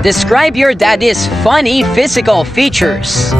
Describe your daddy's funny physical features.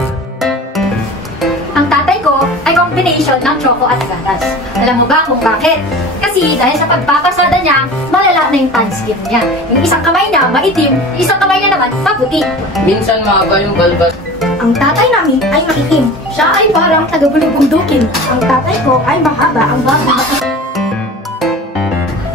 Ang tatay ko ay combination ng choco at gatas. Alam mo ba kung bakit? Kasi dahil sa pagpapasada niya, malala na yung tan skin niya. Yung isang kamay niya maitim, yung isang kamay niya naman maputi. Minsan mahaba yung balbas. Ang tatay namin ay maitim. Siya ay parang taga-bulubundukin. Ang tatay ko ay mahaba ang baba.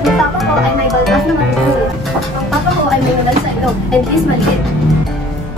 Ang papa ko ay may balbas na matutulog. Ang papa ko ay may ngal sa ilong and is maliit.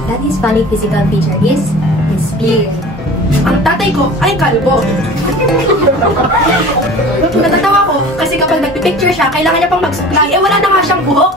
Daddy's funny physical feature is his beard. Ang tatay ko ay kalbo. Natatawa ko kasi kapag nagpipicture siya, kailangan niya pang mag-supply. Eh, wala na nga siyang buhok.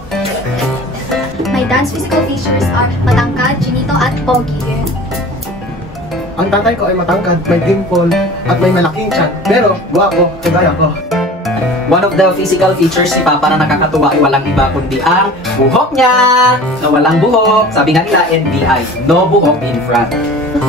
My dad's physical features are matangkad, chinito, at pogi. Ang tatay ko ay matangkad, may dimple, at may malaking tiyan. Pero, guwapo, kagaya ko. One of the physical features ni Papa na nakakatuwa ay walang iba kundi ang buhok niya! Na walang buhok, sabi nga nila, NBI, no buhok in front.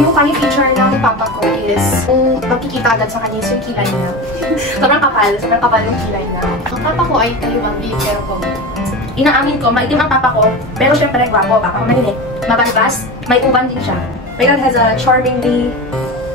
Yung funny feature ng papa ko is makikita agad sa kanya yung kilay niya. sobrang kapal yung kilay niya. Ang papa ko ay kaliwang big pero ko. Inaamin ko, maitim ang papa ko, pero syempre gwapo, papa ko maliit. Mabalbas, may uban din siya. My dad has a charmingly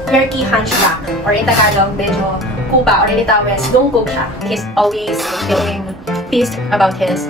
murky hunchback, or in Tagalog, medyo kuba, or in Itawes, dungkog siya. He's always feeling pissed about his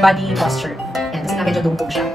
body posture. Yan, kasi nga medyo dungkog siya.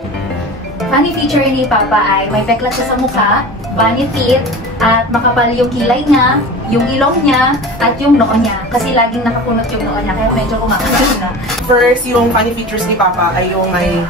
Funny feature ni Papa ay may peklat siya sa mukha, bunny teeth, at makapal yung kilay niya, yung ilong niya, at yung noo niya. Kasi laging nakapunot yung noo niya, kaya medyo kumakagal na. First, yung funny features ni Papa ay yung may,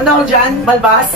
ano ako dyan? Balbas?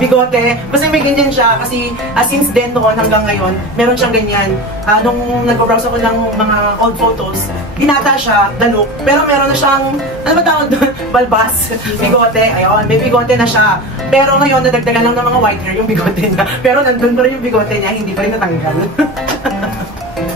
Bigote. Basta may ganyan siya kasi since then noon hanggang ngayon, meron siyang ganyan. Nung nag-browse ako ng mga old photos, binata siya, dalok, pero meron na siyang, ano ba tawag doon? Balbas, bigote, ayun, may bigote na siya. Pero ngayon, nadagdagan lang ng mga white hair yung bigote niya. Pero nandun pa rin yung bigote niya, hindi pa rin natanggal.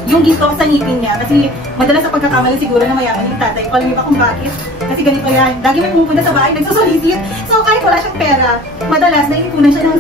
Yung ginto sa ngipin niya, kasi madalas sa pagkakamali siguro na mayaman yung tatay. Alam niyo ba kung bakit? Kasi ganito yan. Lagi may pumupunta sa bahay, nagsusulisit. So kahit wala siyang pera, madalas naiipunan siya ng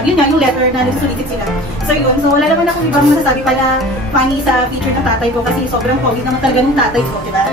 yun nga, yung letter na nagsusulisit sila. So yun, so wala naman akong ibang masasabi pa na funny sa feature ng tatay ko kasi sobrang pogi naman talaga ng tatay ko, di ba?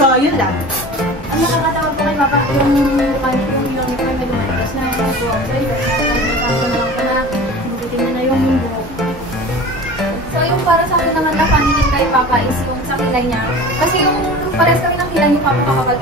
So yun lang. Ang nakakatawa po kay Papa, yung ilong niya may lumalagas na yung buhok. Bukitin na yung buhok. So yung para sa akin naman na funny din kay Papa is yung sa kilay niya. Kasi yung pares kami ng kilay yung Papa kakapal,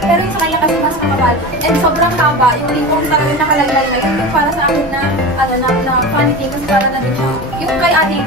pero yung sa kanya kasi mas kakapal. And sobrang haba, yung ringkong talagang nakalaylay na yun. Yung para sa akin na, na funny thing kasi para na din siya. Yung kay ate,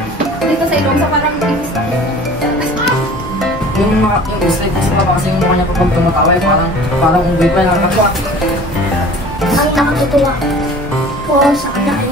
dito sa ilong, sa parang ipis na yung slide kasi Papa kasi yung mukha niya kapag tumatawa eh, parang unggoy pa nakakatuwa. ang nakatutuwa po sa kanya ay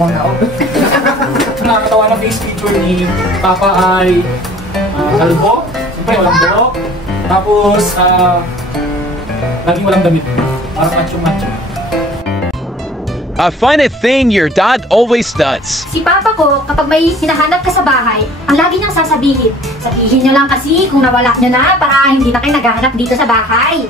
Mukhang tao. Nakakatawa na face feature ni Papa ay kalbo, siyempre walang buhok, tapos laging walang damit, parang macho-macho. A funny thing your dad always does. Si Papa ko, kapag may hinahanap ka sa bahay, ang lagi niyang sasabihin nyo lang kasi kung nawala nyo na para hindi na kayo naghahanap dito sa bahay.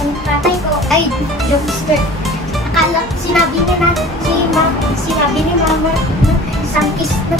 Ang tatay ko ay yung skirt. Akala, sinabi ni mama na isang kiss na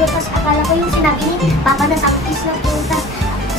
tapos akala ko yung sinabi ni Papa na isang kiss na tapos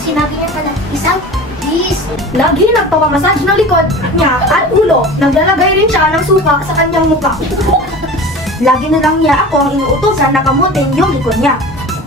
sinabi niya pala isang kiss. Lagi nagpapamassage ng likod niya at ulo. Naglalagay rin siya ng suka sa kanyang mukha. Lagi na lang niya ako ang inuutosan na kamutin yung likod niya.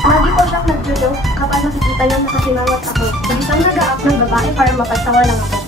Lagi ko siyang nagjudo kapag nakikita niya nakasimawat ako. Isang nag-a-up ng babae para mapagtawa lang ako.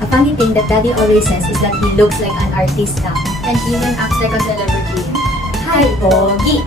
A funny thing that Daddy always says is that he looks like an artista and even acts like a celebrity. Hi, Pogi!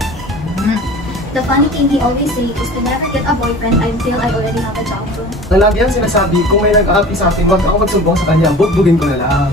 The funny thing he always say is to never get a boyfriend until I already have a job. Lagi yan sinasabi, kung may nag-aapi sa akin, huwag ako magsumbong sa kanya, bugbugin ko na lang.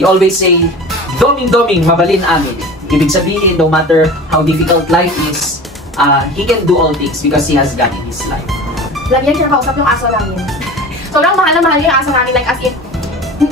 He always say, doming-doming, mabalin amin. Ibig sabihin, no matter how difficult life is, he can do all things because he has God in his life. Lagi yan kinakausap yung aso namin. Sobrang mahal na mahal yung aso namin, like as in,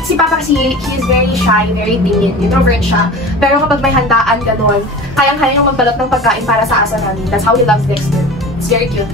si Papa kasi, he is very shy, very timid, introvert siya. Pero kapag may handaan, gano'n, kayang-kaya yung magbalot ng pagkain para sa aso namin. That's how he loves Dexter. It's very cute.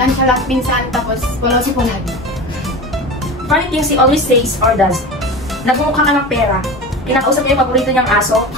Nonchalant minsan, tapos walang sipunan. Funny things he always says or does. Nagmumukha ka ng pera. Kinakausap niya yung paborito niyang aso.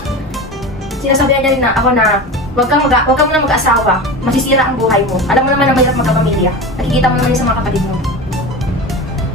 Sinasabihan niya rin na ako na Huwag ka muna mag-asawa. Masisira ang buhay mo. Alam mo naman na mahirap magkapamilya. Nakikita mo naman yun sa mga kapatid mo.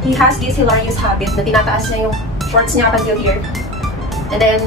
He has this hilarious habit na tinataas niya yung shorts niya up until here. And then,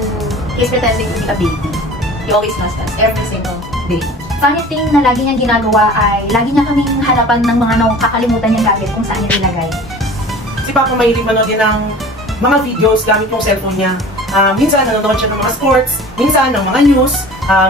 he's pretending to be a baby. He always does that. Every single day. Funny thing na lagi niyang ginagawa ay lagi niya kaming harapan ng mga kakalimutan niyang gamit kung saan niya nilagay. Si Papa mahilig manood din ng mga videos gamit yung cellphone niya. Minsan nanonood siya ng mga sports, minsan ng mga news,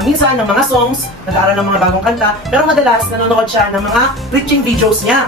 minsan ng mga songs, nag-aaral ng mga bagong kanta, pero madalas nanonood siya ng mga preaching videos niya.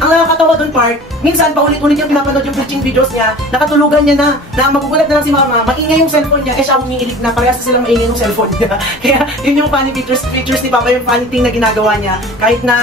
Ang nakakatawa doon part, minsan paulit-ulit yung pinapanood yung preaching videos niya, nakatulugan niya na magugulat na lang si mama, maingay yung cellphone niya, siya umiilig na, parehas silang maingay yung cellphone niya. Kaya yun yung funny features ni Papa, yung funny thing na ginagawa niya. Kahit na,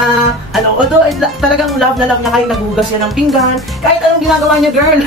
although talagang love na love niya, kahit naghugas siya ng pinggan, kahit anong ginagawa niya, girl.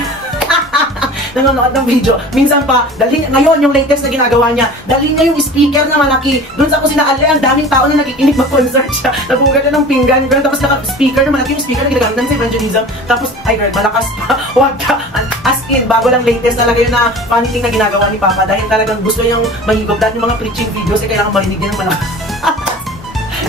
Nanonood ng video. Minsan pa, ngayon yung latest na ginagawa niya, dali niya yung speaker na malaki. Doon sa kusina, ang daming tao na nakikinig mag-concert siya. Nagugat na ng pinggan, girl. Tapos naka-speaker na malaki yung speaker na ginagamit namin sa evangelism. Tapos, ay girl, malakas pa. Huwag ka. As in, bago lang latest talaga yun na funny thing na ginagawa ni Papa. Dahil talagang gusto niyang mahigop. Dahil yung mga preaching videos, kailangan marinig niya ng malakas.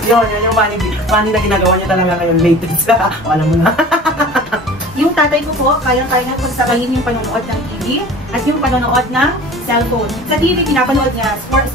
yun yung funny na ginagawa niya talaga ngayon latest. Alam mo na. Yung tatay ko po, kayang-kaya na pagsabayin yung panonood ng TV at yung panonood ng cellphone. Sa TV, pinapanood niya sport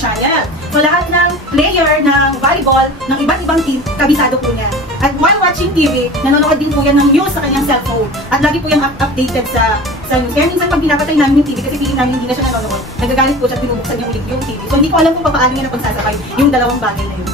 channel. So lahat ng player ng volleyball ng iba't ibang team, kabisado po niya. At while watching TV, nanonood din po yan ng news sa kanyang cellphone. At lagi po yan updated sa news. Kaya minsan pag pinapatay namin yung TV, kasi feeling namin hindi na siya nanonood, nagagalit po siya at binubuksan niya ulit yung TV. So hindi ko alam kung paano niya napagsasakay yung dalawang bagay na yun.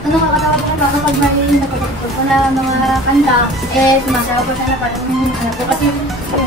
Ano nakakatawa po kapag may napapagod po na mga kanta, sumasayaw po siya na parang po kasi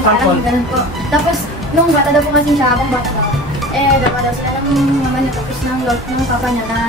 parang ganun po. Tapos, nung bata daw po kasi siya, habang bata daw, daw daw sila ng mama niya tapos ng papa niya na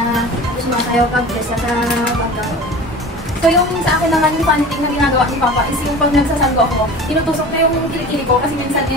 sumasayaw pag-test sa bagdaw. So yung sa akin naman, yung funny thing na ginagawa ni Papa is yung pag nagsasalgo ako, tinutusok na yung kilikili ko kasi minsan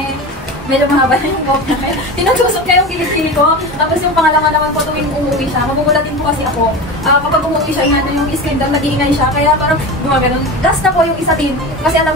medyo mahaba na yung buhok na kaya tinutusok niya yung kilikili ko. Tapos yung pangalaman naman po tuwing umuwi siya, magugulat din po kasi ako. Kapag umuwi siya, ingatan yung scandal, nag-iingay siya, kaya parang gumaganon. Last na po yung isa din, kasi alam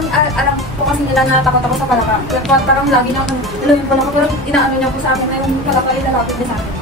po kasi nila na takot ako sa palaka. Parang lagi na yung palaka, parang inaano niya po sa akin na yung palaka ay lalapit niya sa akin.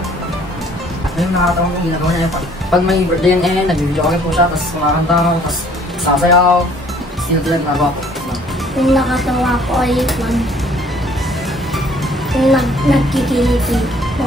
Yung nakatawa ko ginagawa niya, pag may birthday yan, nag-video okay po siya, tapos kumakanta ako, tapos sasayaw, sino talaga ginagawa ko. Yung nakatawa ko ay nagkikiliti po.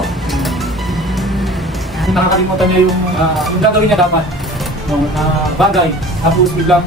Nakakalimutan niya yung gagawin niya dapat na bagay, tapos biglang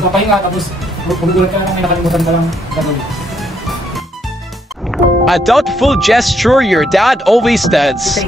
papahinga, tapos magugulat ka lang may nakalimutan ka lang gagawin. A thoughtful gesture your dad always does.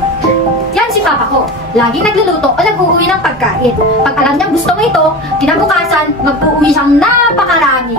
Yan si Papa ko. Laging nagluluto o nag-uuwi ng pagkain. Pag alam niyang gusto mo ito, kinabukasan, mag-uuwi siyang napakarami.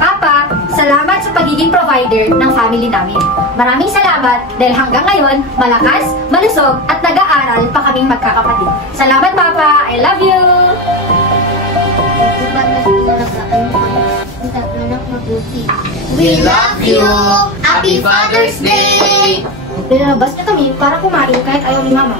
Papa, salamat sa pagiging provider ng family namin. Maraming salamat dahil hanggang ngayon, malakas, malusog at nag-aaral pa kaming magkakapatid. Salamat Papa, I love you! We love you! Happy Father's Day! Pinalabas niya kami para kumain kahit ayaw ni Mama.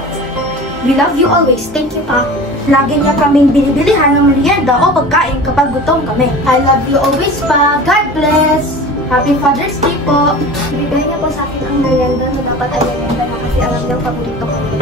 We love you always. Thank you, Pa. Lagi niya kaming binibilihan ng merienda o pagkain kapag gutom kami. I love you always, Pa. God bless! Happy Father's Day po! Bigay niya po sa akin ang merienda na dapat ay merienda na kasi alam niya paborito kami.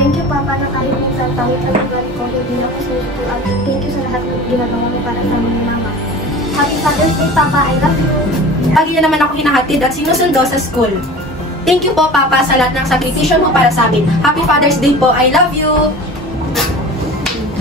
Thank you, Papa, na kahit minsan tawid at lugar ko, hindi na ko susutuan. Thank you sa lahat ng ginagawa mo para sa amin ni Mama. Happy Father's Day, Papa. I love you! Lagi na naman ako hinahatid at sinusundo sa school. Thank you po, Papa, sa lahat ng sakripisyo mo para sa amin. Happy Father's Day po. I love you!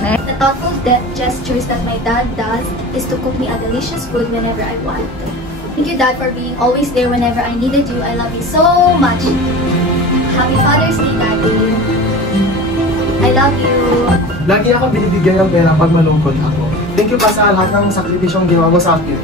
The thoughtful gestures that my dad does is to cook me a delicious food whenever I want. Thank you, Dad, for being always there whenever I needed you. I love you so much. Happy Father's Day, Daddy. I love you. Lagi ako binibigyan ng pera pag malungkot ako. Thank you pa sa lahat ng sakripisyong ginawa mo sa akin.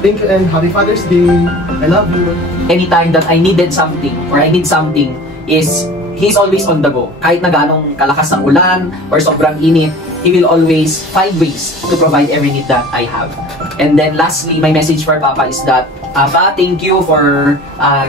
Thank you and Happy Father's Day. I love you. Anytime that I needed something or I need something is he's always on the go. Kahit na ganong kalakas ng ulan or sobrang init, he will always find ways to provide every need that I have. And then lastly, my message for Papa is that, Papa, thank you for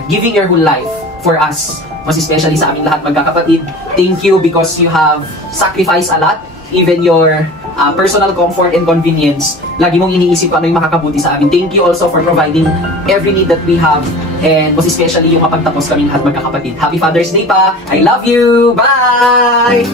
giving your whole life for us. Mas especially sa aming lahat magkakapatid. Thank you because you have sacrificed a lot. Even your personal comfort and convenience, lagi mong iniisip ano yung makakabuti sa amin. Thank you also for providing every need that we have, and most especially yung mapagtapos kami lahat magkakapatid. Happy Father's Day pa! I love you! Bye!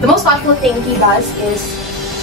the most thoughtful thing he does is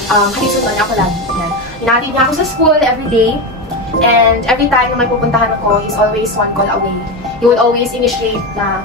halisunod niya ako lagi. Yan. Hinatid niya ako sa school every day. And every time na may pupuntahan ako, he's always one call away. He would always initiate na,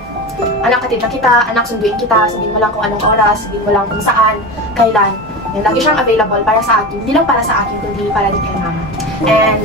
anak, hatid na kita, anak, sunduin kita, sabihin mo lang kung anong oras, sabihin mo lang kung saan, kailan. Yan, lagi siyang available para sa akin. Hindi lang para sa akin, kundi para din kay mama. And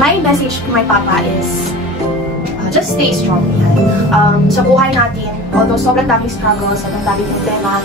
my message to my papa is, just stay strong. Sa buhay natin, although sobrang daming struggles, sobrang daming problema,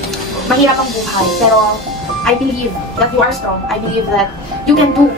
mahirap ang buhay, pero I believe that you are strong. I believe that you can do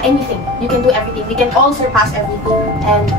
anything. You can do everything. We can all surpass everything. And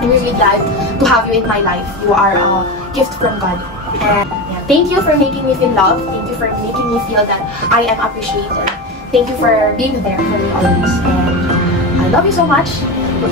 I'm really glad to have you in my life. You are a gift from God. And yeah, thank you for making me feel loved. Thank you for making me feel that I am appreciated. Thank you for being there for me always. And I love you so much.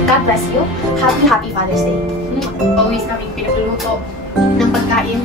God bless you. Happy Father's Day. Always kaming pinagluluto ng pagkain.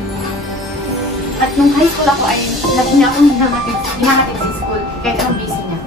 At nung high school ako ay lagi niya akong hinahatid sa school kahit anong busy niya.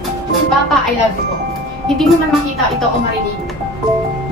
Papa, I love you po. Hindi mo man makita ito o marinig.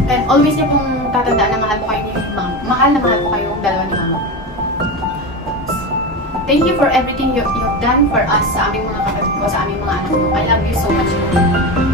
And always niya pong tatandaan na mahal mo kayo ni Mama. Mahal na mahal po kayong dalawa ni Mama. Thank you for everything you've done for us sa aming mga kapatid ko, sa aming mga anak ko. I love you so much.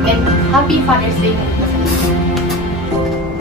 And happy Father's Day.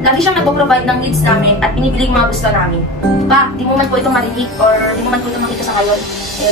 Lagi siyang nagpo-provide ng needs namin at pinibili yung mga gusto namin. Pa, di mo man po ito marinig or di mo man po ito makita sa ngayon.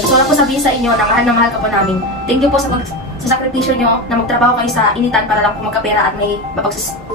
Gusto lang po sabihin sa inyo na mahal ka po namin. Thank you po sa sakripisyo nyo na magtrabaho kayo sa initan para lang po magkapera at may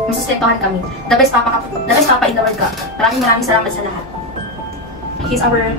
masustentuhan kami. The best papa in the world ka. Maraming salamat sa lahat. He's our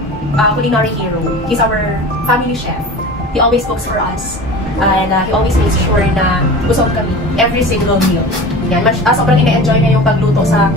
culinary hero. He's our family chef. He always cooks for us. And he always makes sure na busog kami every single meal. Yan, sobrang ina-enjoy niya yung pagluto sa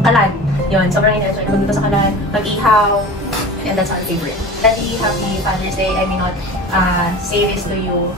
kalan. Yun, sobrang ina-enjoy yung pagluto sa kalan, mag-ihaw, and that's our favorite. Daddy, happy Father's Day. I may not say this to you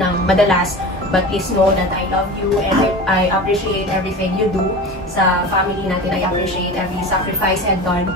ng madalas, but please know that I love you and I appreciate everything you do sa family natin. I appreciate every sacrifice and done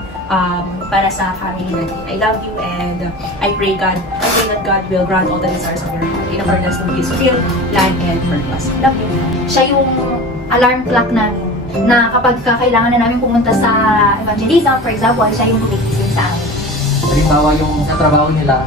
para sa family natin. I love you and I pray that God will grant all the desires of your heart in accordance with His will, plan, and purpose. Love you. Siya yung alarm clock namin na kapag kailangan na namin pumunta sa evangelism, for example, siya yung gumigising sa amin. Halimbawa yung sa trabaho nila,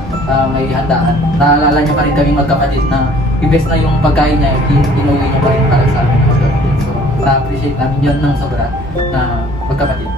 may handaan. Naalala niyo pa rin kaming magkapatid na imbes na yung pagkain niya, inuwi niyo pa rin para sa amin magkapatid. So, na-appreciate namin yun ng sobra na magkapatid.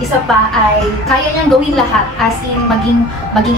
Isa pa ay kaya niyang gawin lahat, as in maging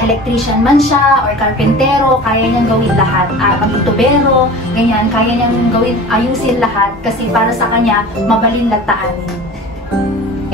electrician man siya or karpentero, kaya niyang gawin lahat. Maging tubero, ganyan, kaya niyang ayusin lahat kasi para sa kanya, mabalin lagtaanin.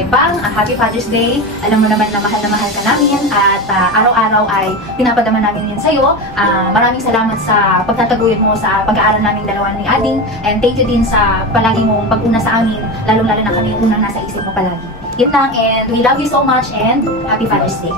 Bang, Happy Father's Day. Alam mo naman na mahal ka namin at araw-araw ay pinapadama namin yan sa'yo. Maraming salamat sa pagtataguyod mo sa pag-aaral namin dalawa ni Ading, and thank you din sa palagi mong pag-una sa amin, lalong-lalo na kami unang nasa isip mo palagi. Yun lang, and we love you so much and Happy Father's Day.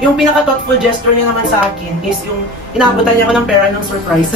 Yung pinaka-thoughtful gesture niya naman sa akin is yung inabutan niya ako ng pera ng surprise.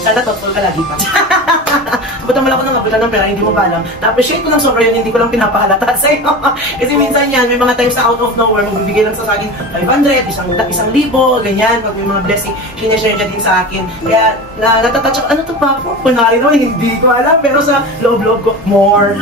Sana thoughtful ka lagi pa. Abutan mo lang ako ng abutan ng pera, hindi mo pa alam. Na-appreciate ko lang sobra yun, hindi ko lang pinapahalata sa'yo. Kasi minsan yan, may mga times na out of nowhere, magbibigay lang sa akin 500, 1,000, ganyan. Pag may mga blessing, sineshare niya din sa akin. Kaya natatouch ako, ano to pa po? Kunwari naman, hindi ko alam. Pero sa loob-loob ko, more.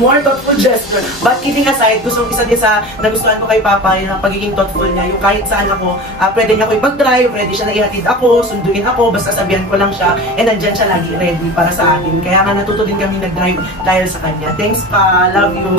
more thoughtful gesture. But kidding aside, isa din sa nagustuhan ko kay Papa, yung pagiging thoughtful niya. Yung kahit saan ako, pwede niya ako ipag-drive, pwede siya na ihatid ako, sunduin ako, basta sabihan ko lang siya, and nandyan siya lagi ready para sa akin. Kaya nga natuto din kami nag-drive dahil sa kanya. Thanks pa, love you.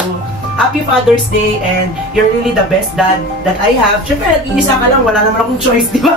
Happy Father's Day, and you're really the best dad that I have. Siyempre, isa ka lang, wala naman akong choice, di ba?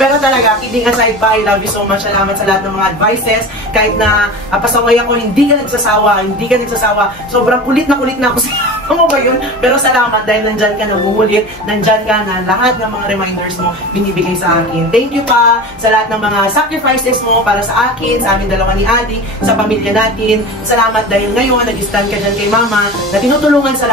Pero talaga, kidding aside pa, I love you so much. Salamat sa lahat ng mga advices. Kahit na pasaway ako, hindi ka nagsasawa. Sobrang kulit na ako sa ano ba yun? Pero salamat dahil nandyan ka naguhulit, nandyan ka na lahat ng mga reminders mo binibigay sa akin. Thank you pa sa lahat ng mga sacrifices mo para sa akin, sa amin dalawa ni Adi, sa pamilya natin. Salamat dahil ngayon, nag-stand ka dyan kay Mama, na tinutulungan sa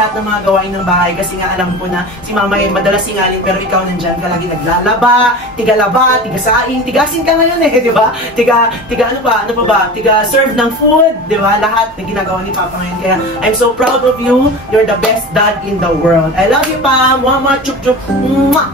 lahat ng mga gawain ng bahay kasi nga alam ko na si Mama ay madalas singalin pero ikaw nandyan ka lagi naglalaba, tigalaba, tigasaing, tigasin ka ngayon di ba? Tiga serve ng food, di ba? Lahat na ginagawa ni Papa ngayon. Kaya I'm so proud of you. You're the best dad in the world. I love you, Pa. Mama, chup chup. Mwah!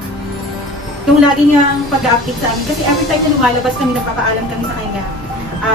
Yung lagi niyang pag-update sa amin. Kasi every time na lumalabas kami, nagpapaalam kami sa kanya.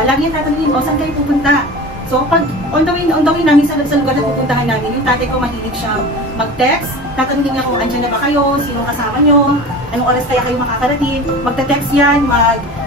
Lagi niyang tatanungin, saan kayo pupunta? So, pag on the way namin sa lugar na pupuntahan namin, yung tatay ko mahilig siya mag-text. Tatanungin niya kung andyan na ba kayo, sino kasama nyo, anong oras kaya kayo makakarating. Magte-text yan,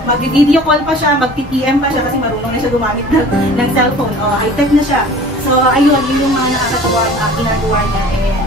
mag-video call pa siya, mag-PPM pa siya kasi marunong na siya gumamit ng cellphone. High-tech na siya. So, ayun, yun yung mga nakakatawa na ginagawa niya.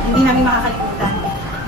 Hindi namin makakalimutan.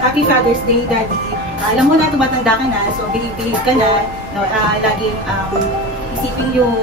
Happy Father's Day, Daddy. Alam mo na, tumatanda ka na, so behave ka na. Laging isipin yung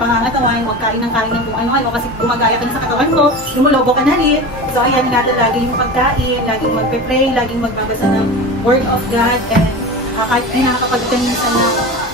pangangatawan, huwag kain ng kung ano-ano kasi gumagaya ka na sa katawan ko, lumulobo ka na rin. So ayan, ingatan lagi yung pagkain, laging magpe-pray, laging magbabasa ng Word of God, and kahit nakakapag-attend minsan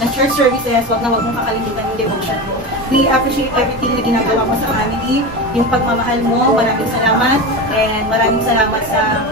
ng church services, huwag mong kakalimutan yung devotion mo. We appreciate everything na ginagawa mo sa family, yung pagmamahal mo, maraming salamat, and maraming salamat sa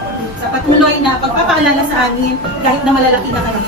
patuloy na pagpapaalala sa amin kahit na malalaki na kami.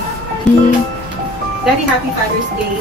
Very happy Father's Day.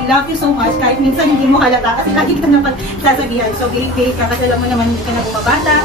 We love you so much. Kahit minsan hindi mo halata kasi lagi ka naman sasabihan. So, baby, kakasala mo naman hindi ka na bumabata.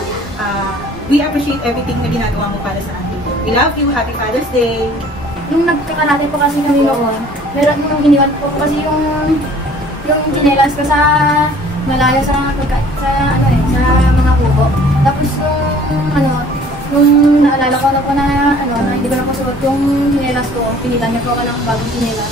We appreciate everything na ginagawa mo para sa amin. We love you. Happy Father's Day. Nung nagkakalate po kasi kami noon, meron nung iniwan po kasi yung tinelas ko sa malayo sa mga kuko. Tapos nung naalala ko na po na hindi ko na po suot yung tinelas ko, pinilan niya po ako ng bagong tinelas.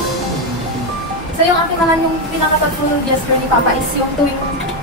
So yung akin naman yung pinaka-thoughtful gesture ni Papa is yung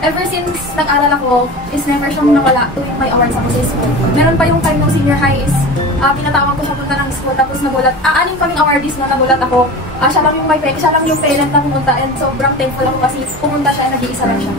ever since nag-aral ako, is never siyang nawala tuwing may awards ako sa school. Meron pa yung time ng senior high is, pinatawag ko siya punta ng school, tapos nagulat, anim kaming awardees na nagulat ako. Siya lang yung parent na pumunta, and sobrang thankful ako kasi pumunta siya, nag-iisa lang siya.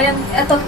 Ayan,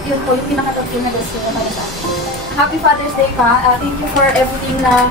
yun po, yung pinaka-thoughtful na gesture na sa akin. Happy Father's Day pa. Thank you for everything na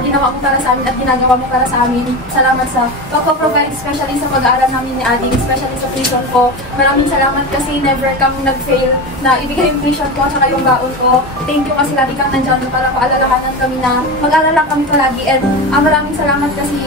ginawa mo para sa amin at ginagawa mo para sa amin. Salamat sa pagpo-provide, especially sa pag-aaral namin ni Ading, especially sa tuition ko. Maraming salamat kasi never kang nag-fail na ibigay yung tuition ko at saka yung baon ko. Thank you kasi lagi kang nandyan para paalalahanan kami na mag-aaral lang kami palagi. And maraming salamat kasi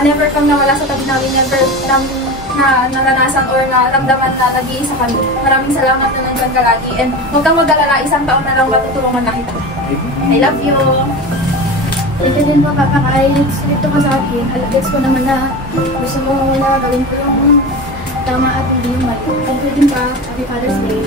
never kang nawala sa tabi namin, never namin na naranasan or naramdaman na nag-iisa kami. Maraming salamat na nandyan ka lagi. And huwag kang mag-alala, isang taon na lang matutulungan na kita. I love you! Thank you din po, Papa, kahit sumito ka sa akin. Alagets ko naman na gusto mo na gawin ko yung tama at hindi yung mali. Thank you din pa. Happy Father's Day.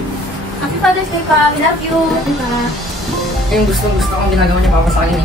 Happy Father's Day pa. I love you. Pa. Yung gusto kong ginagawa niya Papa sa akin,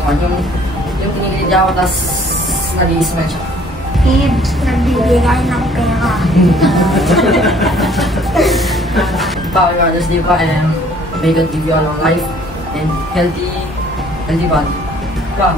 yung tinigilid niya ako, tapos nag-i-smell siya. Nagbibigay ng pera. Happy Father's Day pa, and may God give you a long life and healthy body. Pa,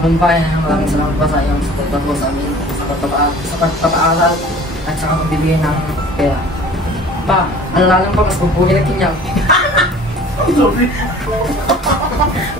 maraming salamat pa sa iyong support po sa amin sa pagpapaaral at sa pagbibigay ng pera. Pa, alalalang pa, mas pupugi na kinyang.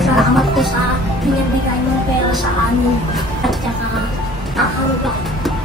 Salamat po sa binibigay ng pera sa amin at saka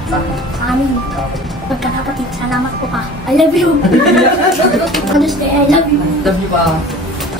sa amin. Pagkakapatid, salamat po ka. I love you. Father's Day, I love you. Love you pa.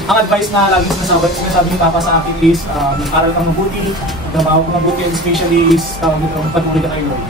Ang advice na lagi sinasabi ni Papa sa akin is mag-aral kang mabuti, magtrabaho kang mabuti, and especially is magpatuloy ka kay Lord.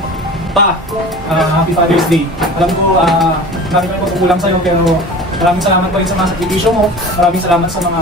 Pa, Happy Father's Day. Alam ko, marami kami pagkukulang sa'yo, pero maraming salamat pa rin sa mga sakripisyo mo. Maraming salamat sa mga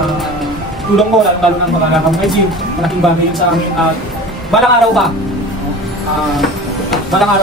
tulong mo, lalo ng pag-aral kang kay Jim. Malaking bagay yun sa amin. At balang araw pa,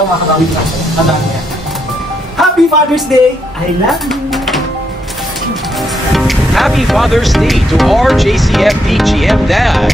makakawin ka sa'yo. Tandaan mo yan. Happy Father's Day! I love you! Happy Father's Day to our JCFD GM Dad.